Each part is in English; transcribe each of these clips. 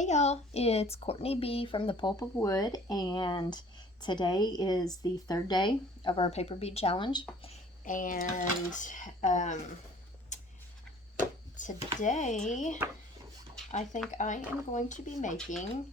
Hey y'all, it's Courtney B from the Pulp of Wood, and today is the third day of our paper bead challenge. And today I think I am going to be making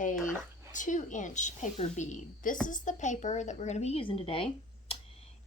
a 2-inch paper bead. This is the paper that we're going to be using today,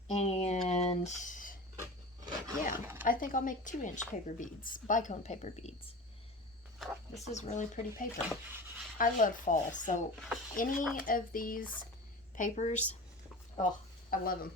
and yeah, I think I'll make 2-inch paper beads, bicone paper beads. This is really pretty paper. I love fall, so any of these papers, oh, I love them.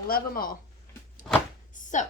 I love them all. So,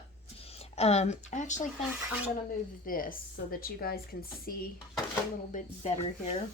I actually think I'm going to move this so that you guys can see a little bit better here.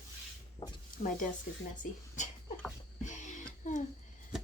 My desk is messy.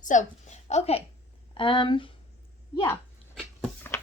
So, okay. Yeah.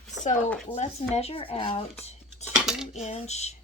So, let's measure out 2-inch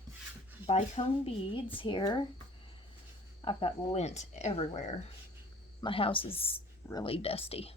bicone beads here. I've got lint everywhere. My house is really dusty.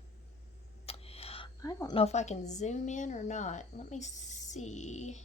I don't know if I can zoom in or not. Let me see.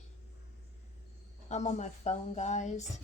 I'm on my phone, guys.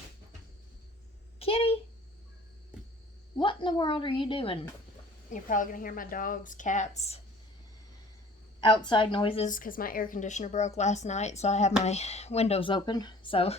Kitty, what in the world are you doing? You're probably gonna hear my dogs, cats, outside noises because my air conditioner broke last night, so I have my windows open. So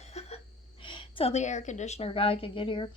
till the air conditioner guy could get here,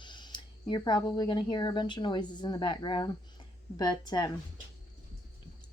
you're probably going to hear a bunch of noises in the background. But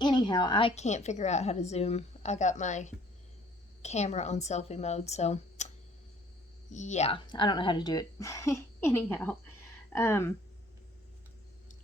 anyhow, I can't figure out how to zoom. I got my camera on selfie mode, so yeah, I don't know how to do it. Anyhow, I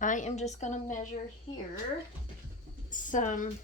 am just going to measure here some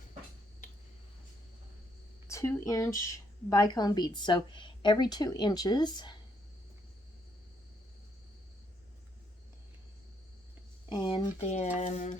2-inch bicone beads. So every 2 inches, and then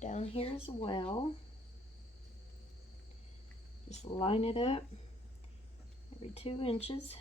down here as well, just line it up every 2 inches,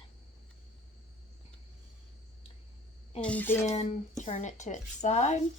and then turn it to its side.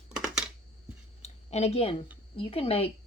And again, you can make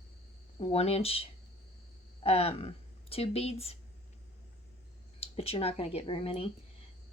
1-inch tube beads, but you're not going to get very many.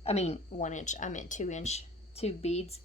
I mean 1-inch, I meant 2-inch tube beads.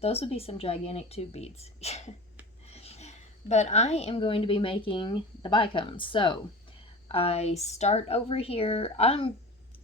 Those would be some gigantic tube beads. But I am going to be making the bicones. So I start over here. I'm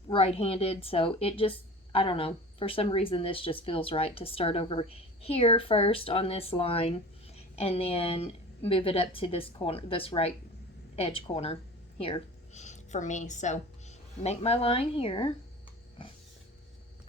right-handed, so it just, I don't know, for some reason this just feels right to start over here first on this line, and then move it up to this corner, this right edge corner here for me. So make my line here,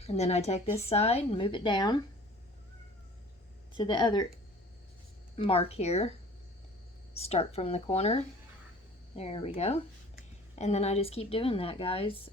and then I take this side and move it down to the other mark here. Start from the corner. There we go. And then I just keep doing that, guys.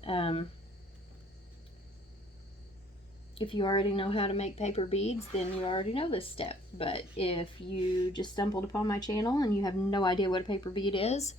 If you already know how to make paper beads, then you already know this step. But if you just stumbled upon my channel and you have no idea what a paper bead is,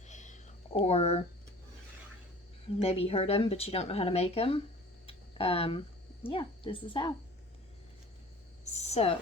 or maybe you heard them but you don't know how to make them, yeah, this is how. So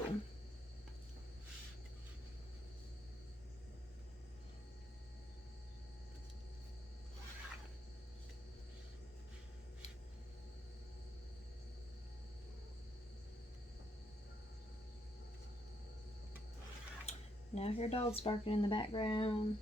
now I hear dogs barking in the background.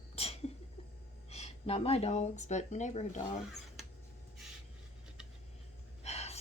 Not my dogs, but neighborhood dogs.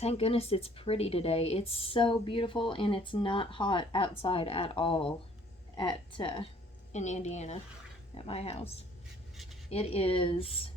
Thank goodness it's pretty today. It's so beautiful, and it's not hot outside at all at in Indiana at my house. It's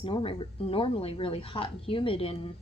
normally really hot and humid in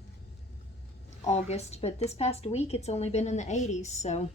August, but this past week it's only been in the 80s, so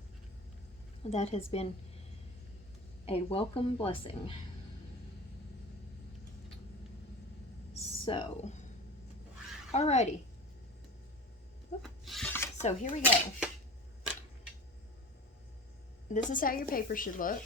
that has been a welcome blessing. So, alrighty. So here we go. This is how your paper should look.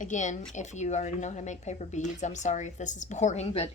Again, if you already know how to make paper beads, I'm sorry if this is boring, but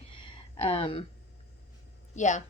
yeah,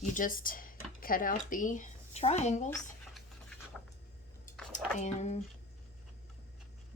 you just cut out the triangles, and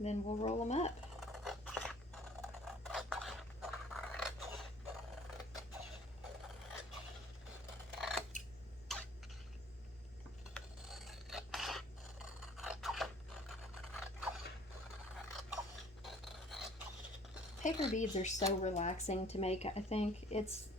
then we'll roll them up. paper beads are so relaxing to make. I think it's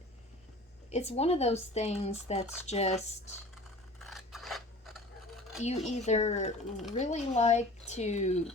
one of those things that's just, you either really like to,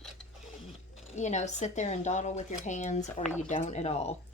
you know, sit there and dawdle with your hands, or you don't at all.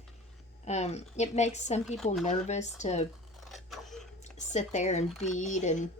It makes some people nervous to sit there and bead and,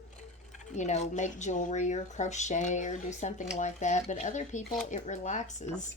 you know, make jewelry or crochet or do something like that. But other people, it relaxes.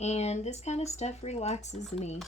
And this kind of stuff relaxes me.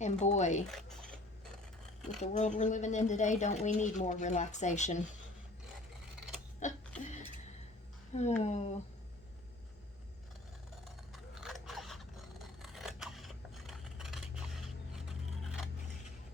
And boy, with the world we're living in today, don't we need more relaxation? Oh.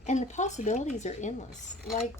And the possibilities are endless. Like,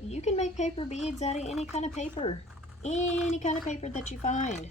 you can make paper beads out of any kind of paper. Any kind of paper that you find.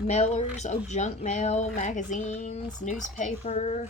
Mailers, junk mail, magazines, newspaper,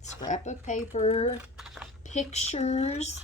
scrapbook paper, pictures.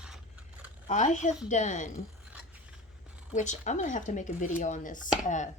I have done, which I'm going to have to make a video on this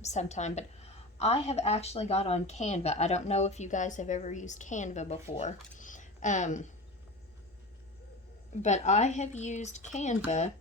sometime, but I have actually got on Canva. I don't know if you guys have ever used Canva before. But I have used Canva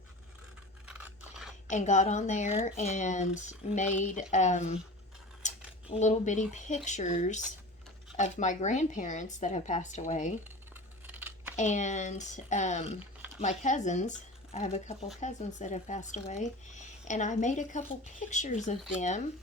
and got on there and made little bitty pictures of my grandparents that have passed away. And my cousins, I have a couple cousins that have passed away. And I made a couple pictures of them.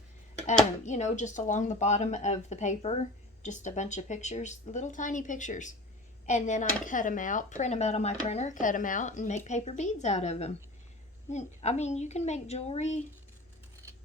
You know, just along the bottom of the paper, just a bunch of pictures, little tiny pictures. And then I cut them out, print them out on my printer, cut them out, and make paper beads out of them. I mean, you can make jewelry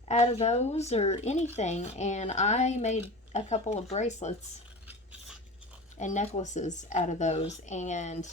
out of those or anything. And I made a couple of bracelets and necklaces out of those and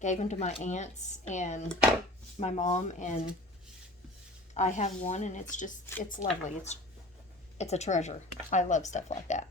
gave them to my aunts and my mom. And I have one, and it's just, it's lovely. It's a treasure. I love stuff like that.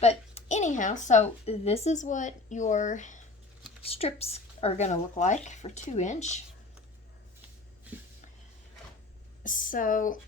But anyhow, so this is what your strips are going to look like for 2-inch. So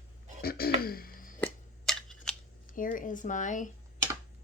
here is my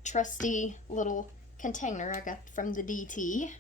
trusty little container I got from the DT.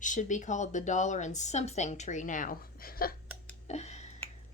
Should be called the dollar and something tree now.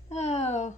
Oh.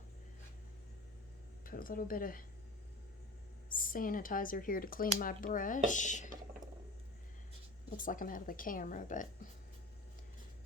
Put a little bit of sanitizer here to clean my brush. Looks like I'm out of the camera, but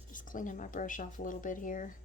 just cleaning my brush off a little bit here.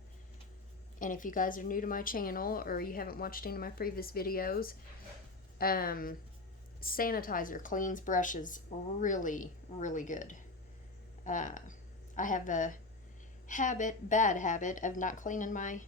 And if you guys are new to my channel or you haven't watched any of my previous videos, sanitizer cleans brushes really, really good. I have a bad habit of not cleaning my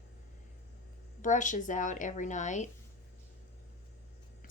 brushes out every night.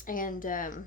And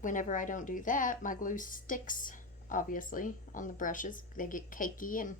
whenever I don't do that, my glue sticks, obviously, on the brushes. They get cakey and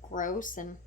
gross, and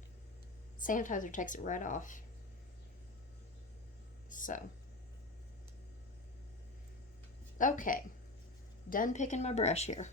sanitizer takes it right off. So, okay, done picking my brush here.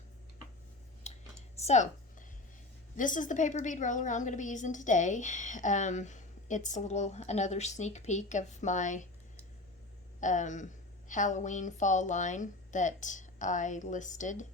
So, this is the paper bead roller I'm going to be using today. It's another sneak peek of my Halloween fall line that I listed.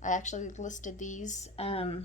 I actually listed these, a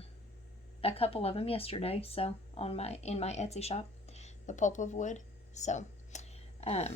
couple of them yesterday, so in my Etsy shop, the Pulp of Wood. So, yeah,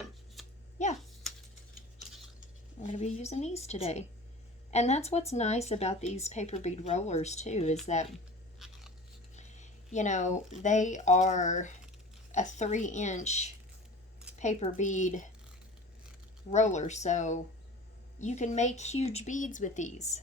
I'm going to be using these today. And that's what's nice about these paper bead rollers too, is that, you know, they are a 3-inch paper bead roller, so you can make huge beads with these.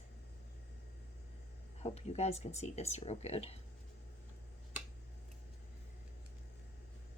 Hope you guys can see this real good.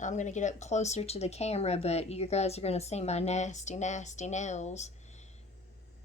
I'm going to get up closer to the camera, but you guys are going to see my nasty, nasty nails.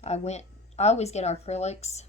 I always get acrylics,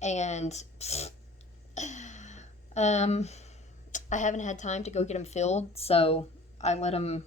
and I haven't had time to go get them filled, so I let them,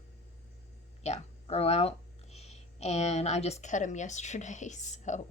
grow out, and I just cut them yesterday, so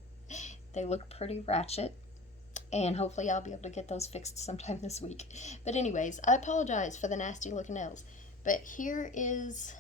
they look pretty ratchet. And hopefully I'll be able to get those fixed sometime this week. But anyways, I apologize for the nasty looking nails. But here is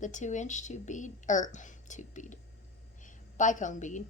the 2-inch tube bead, or tube bead, bicone bead.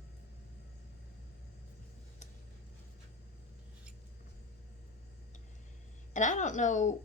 And I don't know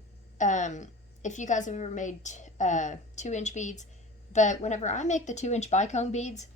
if you guys have ever made 2-inch beads, but whenever I make the 2-inch bicone beads,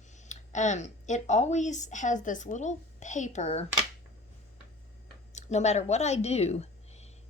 it always has this little paper. No matter what I do,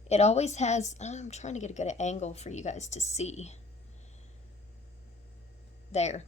it always has, I'm trying to get a good angle for you guys to see. There.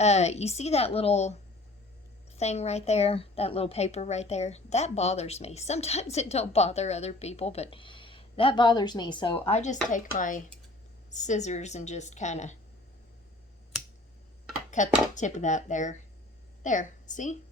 You see that little thing right there? That little paper right there? That bothers me. Sometimes it don't bother other people, but that bothers me. So I just take my scissors and just kind of cut the tip of that there. There. See?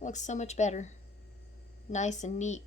Looks so much better. Nice and neat.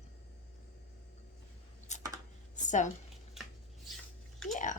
So, yeah.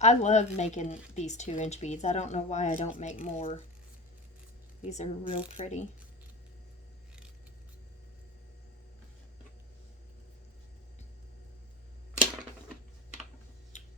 I love making these 2-inch beads. I don't know why I don't make more. These are real pretty.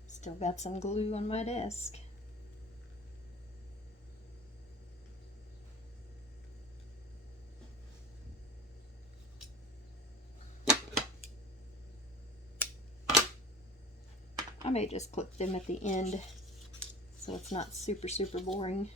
Still got some glue on my desk. I may just clip them at the end so it's not super boring.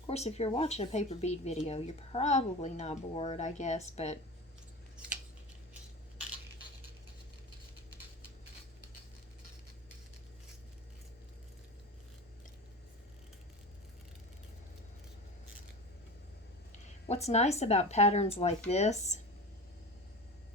Of course, if you're watching a paper bead video, you're probably not bored, I guess, but what's nice about patterns like this,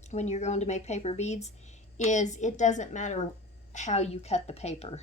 when you're going to make paper beads, is it doesn't matter how you cut the paper,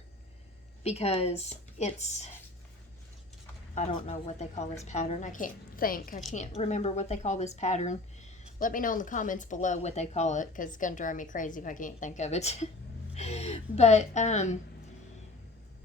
because it's, I don't know what they call this pattern. I can't remember what they call this pattern. Let me know in the comments below what they call it, because it's going to drive me crazy if I can't think of it. But,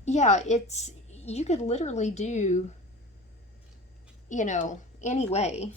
yeah, it's, you could literally do, you know, any way,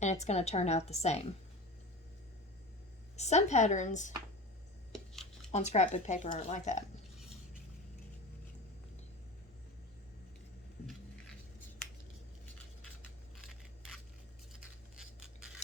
and it's going to turn out the same. Some patterns on scrapbook paper aren't like that.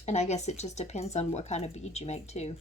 And I guess it just depends on what kind of bead you make too.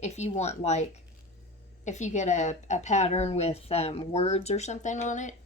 If you want, like, if you get a pattern with words or something on it,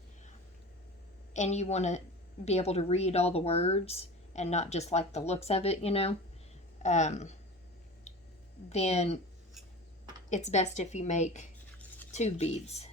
and you want to be able to read all the words and not just like the looks of it, you know, then it's best if you make tube beads.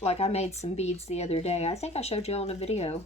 Like, I made some beads the other day. I think I showed you all in a video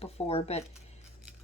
before, but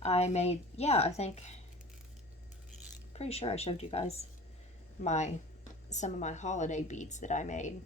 I made, yeah, I think, pretty sure I showed you guys some of my holiday beads that I made.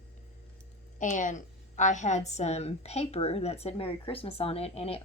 And I had some paper that said Merry Christmas on it, and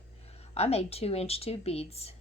I made 2-inch tube beads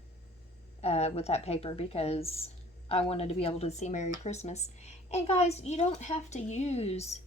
with that paper because I wanted to be able to see Merry Christmas. And guys, you don't have to use,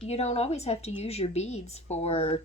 you don't always have to use your beads for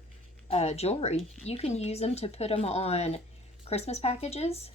jewelry. You can use them to put them on Christmas packages.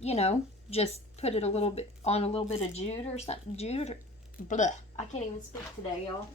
You know, just put it a little bit on a little bit of jute or something. Jute, blah. I can't even speak today, y'all.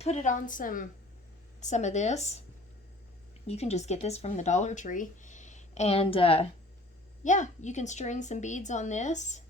Put it on some of this. You can just get this from the Dollar Tree, and yeah, you can string some beads on this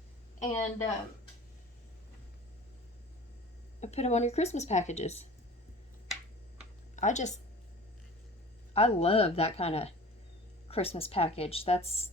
and put them on your Christmas packages. I love that kind of Christmas package. That's,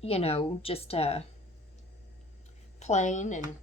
you know, just plain and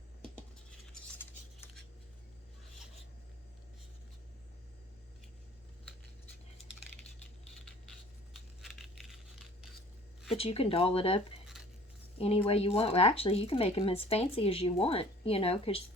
but you can doll it up any way you want. Well, actually, you can make them as fancy as you want, you know, because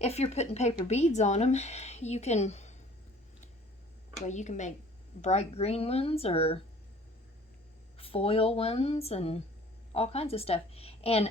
if you're putting paper beads on them, you can, well, you can make bright green ones or foil ones and all kinds of stuff. And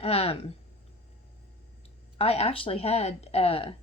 I actually had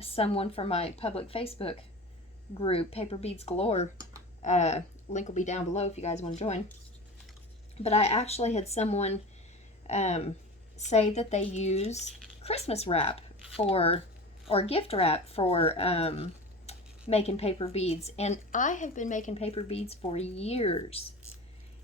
someone from my public Facebook group, Paper Beads Galore, link will be down below if you guys want to join. But I actually had someone say that they use Christmas wrap or gift wrap for making paper beads. And I have been making paper beads for years,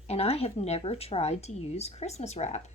and I have never tried to use Christmas wrap.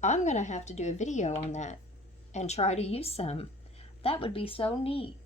I'm going to have to do a video on that and try to use some. That would be so neat.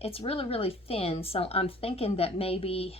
It's really, really thin, so I'm thinking that maybe,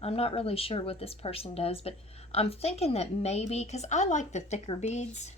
I'm not really sure what this person does, but I'm thinking that maybe, because I like the thicker beads,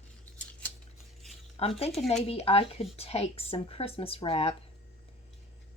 I'm thinking maybe I could take some Christmas wrap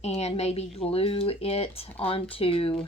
and maybe glue it onto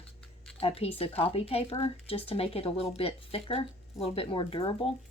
a piece of copy paper just to make it a little bit thicker, a little bit more durable.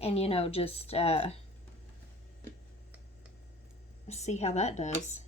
And, you know, just see how that does.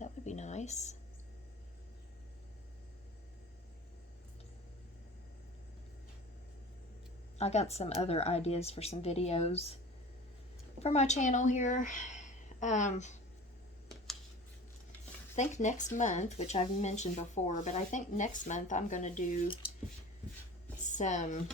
That would be nice. I got some other ideas for some videos for my channel here. I think next month, which I've mentioned before, but I think next month I'm going to do some,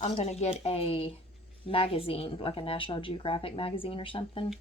I'm going to get a magazine, like a National Geographic magazine or something,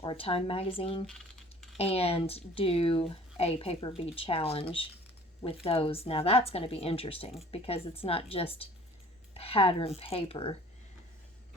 or a Time magazine, and do a paper bead challenge with those. Now that's going to be interesting because it's not just pattern paper.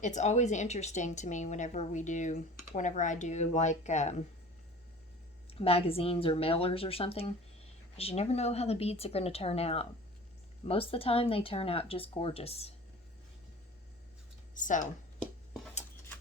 It's always interesting to me whenever I do like magazines or mailers or something, because you never know how the beads are going to turn out. Most of the time they turn out just gorgeous. So I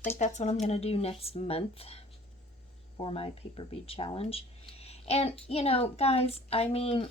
think that's what I'm going to do next month for my paper bead challenge. And you know, guys, I mean,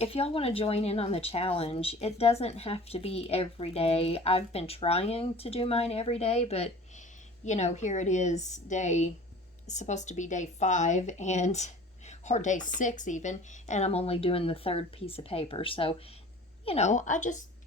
if y'all want to join in on the challenge, it doesn't have to be every day. I've been trying to do mine every day, but you know, here it is, supposed to be day 5 and or day 6 even, and I'm only doing the 3rd piece of paper. So, you know,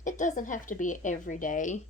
it doesn't have to be every day.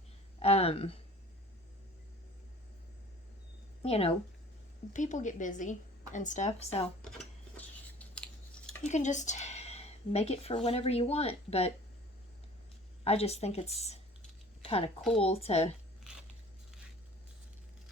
You know, people get busy and stuff, so you can just make it for whenever you want. But I just think it's kind of cool to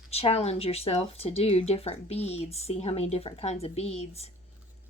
challenge yourself to do different beads, see how many different kinds of beads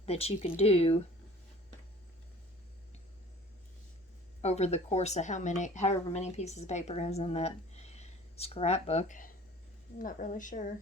that you can do over the course of however many pieces of paper is in that scrapbook. I'm not really sure.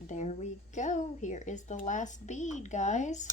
There we go. Here is the last bead, guys.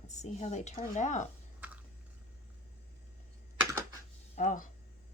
Let's see how they turned out. Oh,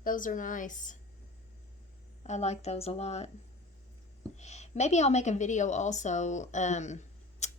those are nice. I like those a lot. Maybe I'll make a video also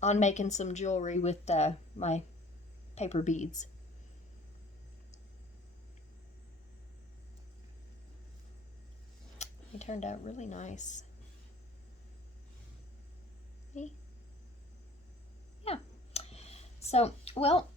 on making some jewelry with my paper beads. They turned out really nice. See? Yeah. So, well,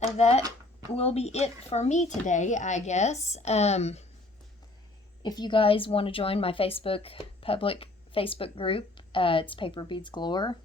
that will be it for me today, I guess. If you guys want to join my public Facebook group, it's Paper Beads Galore.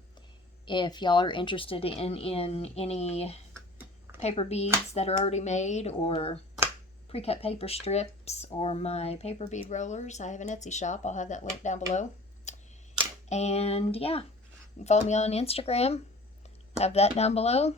If y'all are interested in any paper beads that are already made, or pre-cut paper strips, or my paper bead rollers, I have an Etsy shop. I'll have that link down below. And yeah, follow me on Instagram. Have that down below.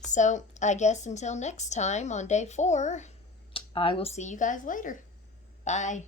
So I guess until next time on day 4, I will see you guys later. Bye.